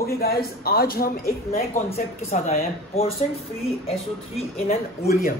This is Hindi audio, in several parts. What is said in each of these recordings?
ओके गाइस, आज हम एक नए कॉन्सेप्ट के साथ आए हैं, percent free SO3 in an oleum.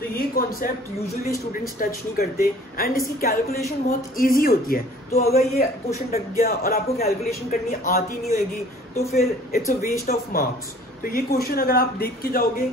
तो ये कॉन्सेप्ट यूजुअली स्टूडेंट्स टच नहीं करते एंड इसकी कैलकुलेशन बहुत इजी होती है। तो अगर ये क्वेश्चन रख गया और आपको कैलकुलेशन करनी आती नहीं होगी तो फिर it's a waste of marks. तो ये क्वेश्चन अगर आप देख के जाओगे,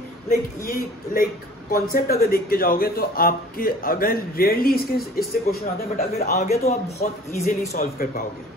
कॉन्सेप्ट अगर देख के जाओगे तो आपके अगर रेयरली इससे क्वेश्चन आता है, बट अगर आ गया तो आप बहुत इजीली सॉल्व कर पाओगे।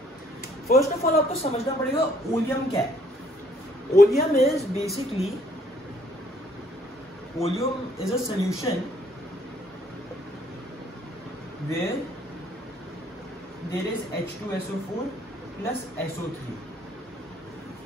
फर्स्ट ऑफ ऑल आपको समझना पड़ेगा ओलियम क्या है। Oleum is basically a solution where there is H2SO4 plus SO3.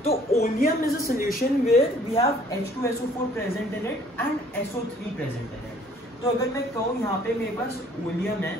तो oleum is a solution where we have H2SO4 present in it and SO3 present in it. तो अगर मैं कहूँ यहाँ पे मेरे पास ओलियम है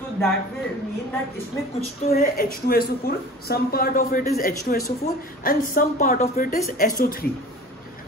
तो दैट विल मीन दैट इसमें कुछ तो है H2SO4, some part of it is H2SO4 and some part of it is SO3।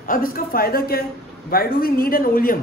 अब इसका फायदा क्या है? Why do we need an oleum?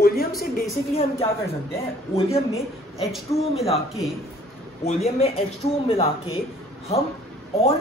Oleum से बेसिकली हम क्या कर सकते हैं, ओलियम में H2O मिला के हम और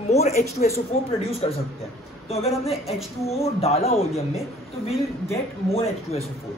मोर H2SO4 प्रोड्यूस कर सकते हैं। तो अगर हमने H2O डाला ओलियम में तो विल गेट मोर H2SO4।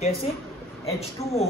कैसे? H2O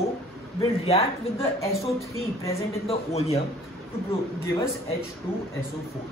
will react with the SO3 present in the oleum to give us H2SO4.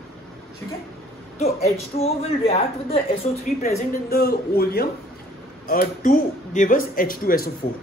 ठीक है? तो H2O will react with the SO3 present in the oleum to give us H2SO4.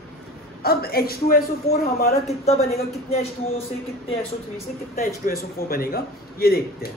अब H2SO4 हमारा कितना बनेगा, कितने H2O से, कितने SO3 से, कितना H2SO4 बनेगा, ये देखते हैं।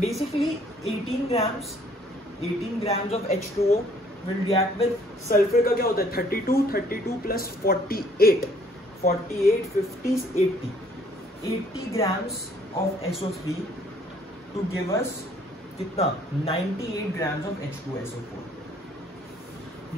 Basically 18 grams of H2O will react with sulphur का क्या होता है 32 plus 48 50 80 grams of SO3 to give us कितना 98 grams of H2SO4।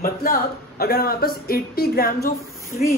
मतलब अगर हमारे पास 80 grams of फ्री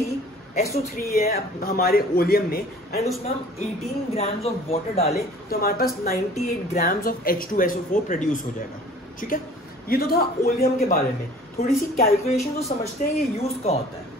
SO3 है हमारे ओलियम में एंड उसमें हम 18 grams of वाटर डालें तो हमारे पास 98 grams of H2SO4 प्रोड्यूस हो जाएगा। ठीक है, ये तो था ओलियम के बारे में। थोड़ी सी कैलकुलेशन तो समझते हैं ये यूज का होता है।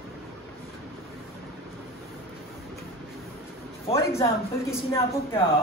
फॉर एग्जाम्पल किसी ने आपको कहा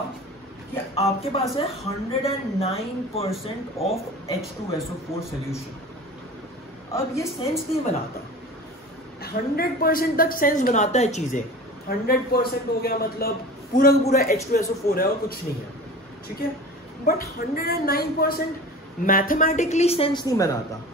कि आपके पास है 109% ऑफ H2SO4 सोल्यूशन। अब ये सेंस नहीं बनाता, 100% तक सेंस बनाता है चीजें। 100% हो गया मतलब पूरा का पूरा H2SO4 है और कुछ नहीं है, ठीक है। बट 109% मैथमेटिकली सेंस नहीं बनाता।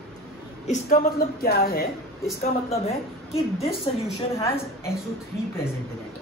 इसका मतलब क्या है? इसका मतलब है कि this solution has SO3 present in it.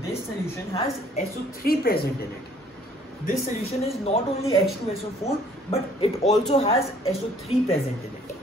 This solution has SO3 present in it. This solution is not only H2SO4 but it also has SO3 present in it.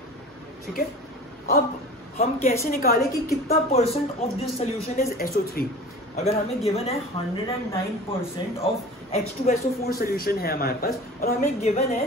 ठीक है, अब हम कैसे निकालें कि कितना percent of this solution is SO3? अगर हमें गिवन है 109% ऑफ H2SO4 सोल्यूशन है हमारे पास और हमें गिवन है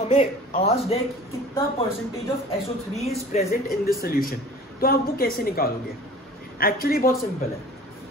हमें आस्क्ड है कितना percentage of SO3 is present in this solution, तो आप वो कैसे निकालोगे? एक्चुअली बहुत सिंपल है।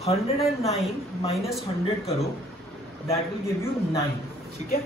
109 माइनस 100 करो, दैट विल गिव यू 9। ठीक है,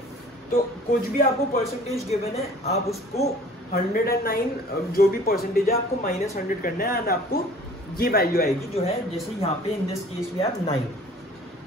तो कुछ भी आपको परसेंटेज गिवन है आप उसको 109 जो भी परसेंटेज है आपको माइनस 100 करना है एंड आपको ये वैल्यू आएगी जो है, जैसे यहाँ पे in this case we have 9।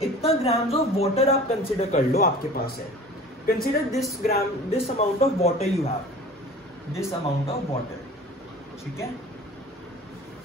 इतना ग्राम्स ऑफ वाटर आप कंसिडर कर लो, आपके पास है। Consider this amount of water you have, this amount of water. ठीक है,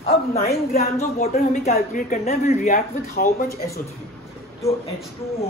अब 9 grams ऑफ वाटर हमें कैलकुलेट करना है, will react with how much SO3। तो H2O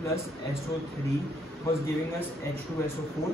plus SO3 was giving us H2SO4।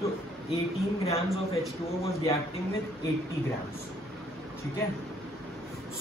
तो 18 grams of H2O was reacting with 80 grams। ठीक है,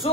so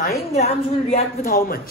9 grams will react with how much?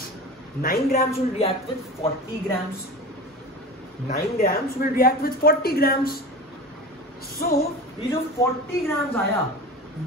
9 grams will react with 40 grams। 9 grams will react with 40 grams। So ये जो 40 ग्राम्स आया,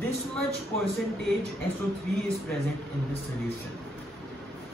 this much percentage SO3 is present in this solution.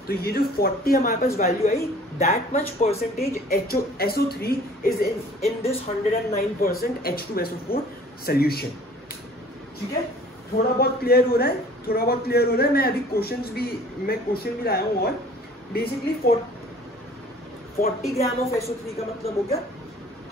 तो ये जो 40 हमारे पास वैल्यू आई, that much percentage SO3 is in this 109% H2SO4 solution. ठीक है, थोड़ा बहुत क्लियर हो रहा है। मैं अभी क्वेश्चन भी लाया हूँ और बेसिकली 40 ग्राम ऑफ SO3 का मतलब हो गया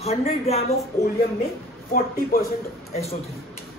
100 ग्राम ऑफ ओलियम में 40% SO3।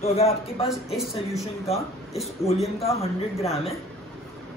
तो अगर आपके पास इस सोल्यूशन का, इस ओलियम का 100 ग्राम है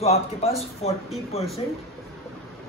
तो आपके पास 40%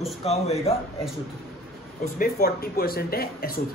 उसका होएगा SO3। उसमें 40% है SO3,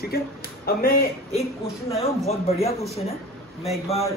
ठीक है। अब मैं एक क्वेश्चन लाया हूँ, बहुत बढ़िया क्वेश्चन है, मैं एक बार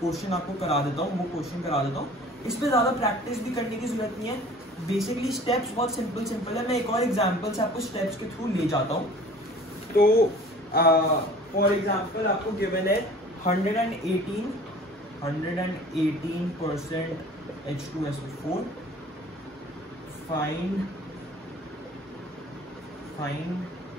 क्वेश्चन आपको करा देता हूँ, वो क्वेश्चन करा देता हूँ। इस पे ज़्यादा प्रैक्टिस भी करने की जरूरत नहीं है, बेसिकली स्टेप्स बहुत सिंपल है। मैं एक और एग्जाम्पल से आपको स्टेप्स के थ्रू ले जाता हूँ। तो फॉर एग्जाम्पल आपको गिवन है 118% H2SO4, find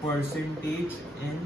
percentage in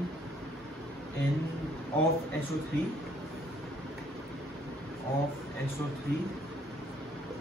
of SO3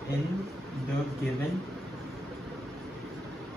in the given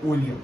oleum.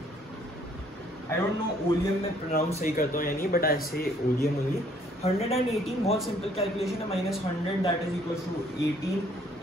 I don't know oleum में प्रोनाउंस सही करता हूँ या नहीं, बट आई से oleum ओनली। 118 बहुत सिंपल कैलकुलेशन है, -100 that is equal to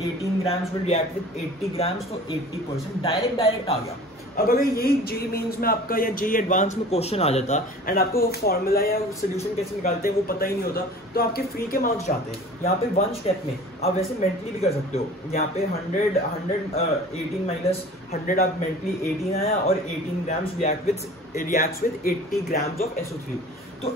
18 grams will react with 80 grams, तो 80% डायरेक्ट आ गया। अब अगर यही जेई मेंस में आपका या जेई एडवांस में क्वेश्चन आ जाता एंड आपको वो फॉर्मूला या सोल्यूशन कैसे निकालते हैं वो पता ही नहीं होता, तो आपके फ्री के मार्क्स जाते हैं। यहाँ पे वन स्टेप में आप वैसे मेंटली भी कर सकते हो। यहाँ पे 18 माइनस 100 आप मेंटली 18 आया और 18 grams reacts with 80 grams of SO3, तो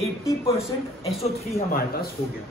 80% SO3 हमारे पास हो गया,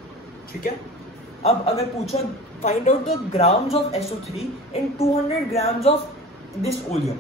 ठीक है। अब अगर पूछा find out the grams of SO3 in 200 grams of this oleum,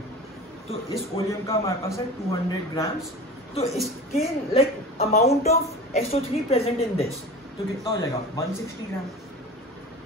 तो इस ओलियम का हमारे पास है 200 ग्राम्स, तो इसके like amount of SO3 present in this, तो कितना हो जाएगा 160 ग्राम।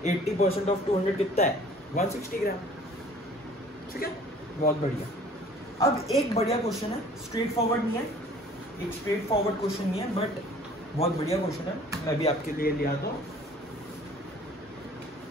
80% ऑफ 200 कितना है 160 ग्राम, ठीक है, बहुत बढ़िया। अब एक बढ़िया क्वेश्चन है, स्ट्रेट फॉरवर्ड नहीं है, एक स्ट्रेट फॉरवर्ड क्वेश्चन नहीं है, बट बहुत बढ़िया क्वेश्चन है, मैं भी आपके लिए ले आता हूँ।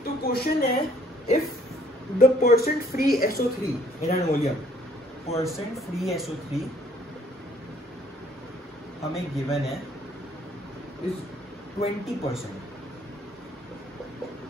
तो क्वेश्चन है if the percent free SO3 in an oleum, percent free SO3 हमें गिवन है इज 20%,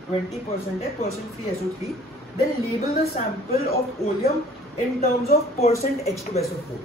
20% है percent free SO3, then label the sample of oleum in terms of percent H2SO4,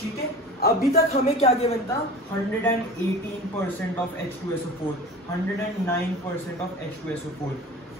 ठीक है। अभी तक हमें क्या गिवन था 118% ऑफ H2SO4, 109% ऑफ H2SO4।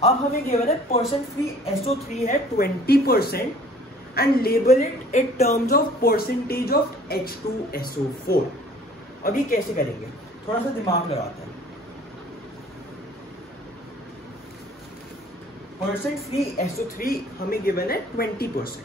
अब हमें गिवन है परसेंट फ्री SO3 है 20% and label it in terms of percentage of H2SO4। अब ये कैसे करेंगे, थोड़ा सा दिमाग लगाते हैं। परसेंट फ्री SO3 हमें गिवन है 20%,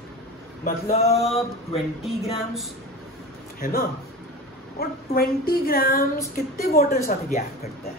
मतलब 20 ग्राम्स है ना, और 20 ग्राम्स कितने वाटर के साथ रिएक्ट करता है,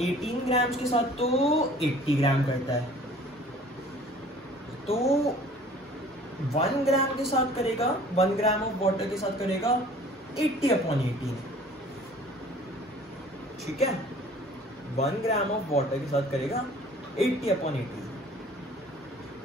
18 ग्राम्स के साथ तो 80 ग्राम करता है, तो 1 ग्राम के साथ करेगा, 1 ग्राम ऑफ वाटर के साथ करेगा 80/18, ठीक है। 1 ग्राम ऑफ वाटर के साथ करेगा 80/18,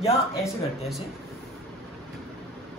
या ऐसे करते हैं, ऐसे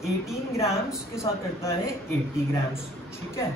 18 ग्राम्स के साथ करता है 80 ग्राम्स, ठीक है।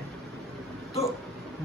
तो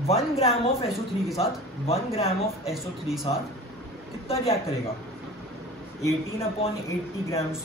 1 ग्राम ऑफ SO3 के साथ 1 ग्राम ऑफ SO3 साथ कितना रिएक्ट करेगा 18/80 grams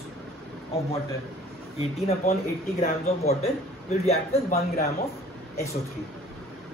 of water, 18/80 grams of water will react with 1 gram of SO3,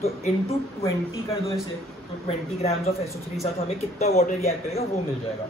तो इंटू 20 कर दो इसे, तो 20 ग्राम्स ऑफ SO3 साथ हमें कितना वाटर रिएक्ट करेगा वो मिल जाएगा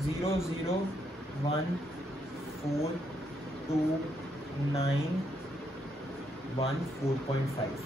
0.0142914.5,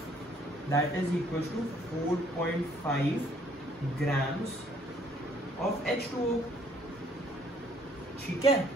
that is equals to 4.5 grams of H2O, ठीक है।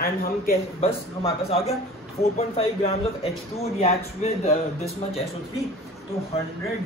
एंड हम बस हमारे पास आ गया 4.5 grams of H2O reacts with this much SO3, तो 100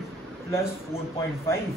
plus 4.5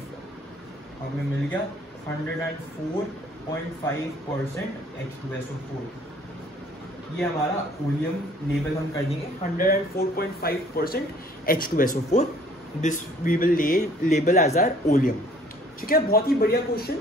हमें मिल गया 104.5% H2SO4। ये हमारा ओलियम लेबल हम कर देंगे 104.5% H2SO4, this we will label as our oleum, ठीक है। बहुत ही बढ़िया क्वेश्चन,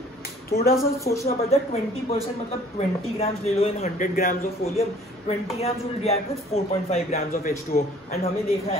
थोड़ा सा सोचना पड़ता है। 20% मतलब 20 ग्राम्स ले लो इन 100 grams of oleum, 20 grams will react with 4.5 grams of H2O, and हमने देखा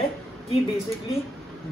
है कि बेसिकली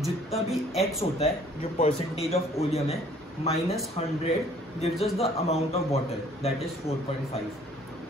जितना भी X होता है जो परसेंटेज ऑफ ओलियम है -100 gives us the amount of water that is 4.5,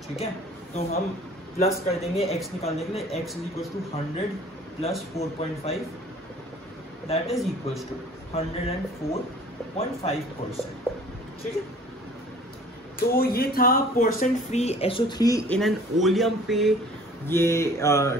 ठीक है। तो हम प्लस कर देंगे X निकालने के लिए, X is equal to 100 plus 4.5 that is equal to 104.5%, ठीक है। तो ये था percent free SO3 in an oleum पे ये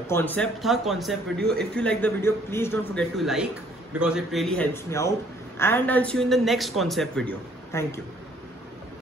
कॉन्सेप्ट था, concept video. If you like the video please don't forget to like because it really helps me out, and I will see you in the next concept video. Thank you.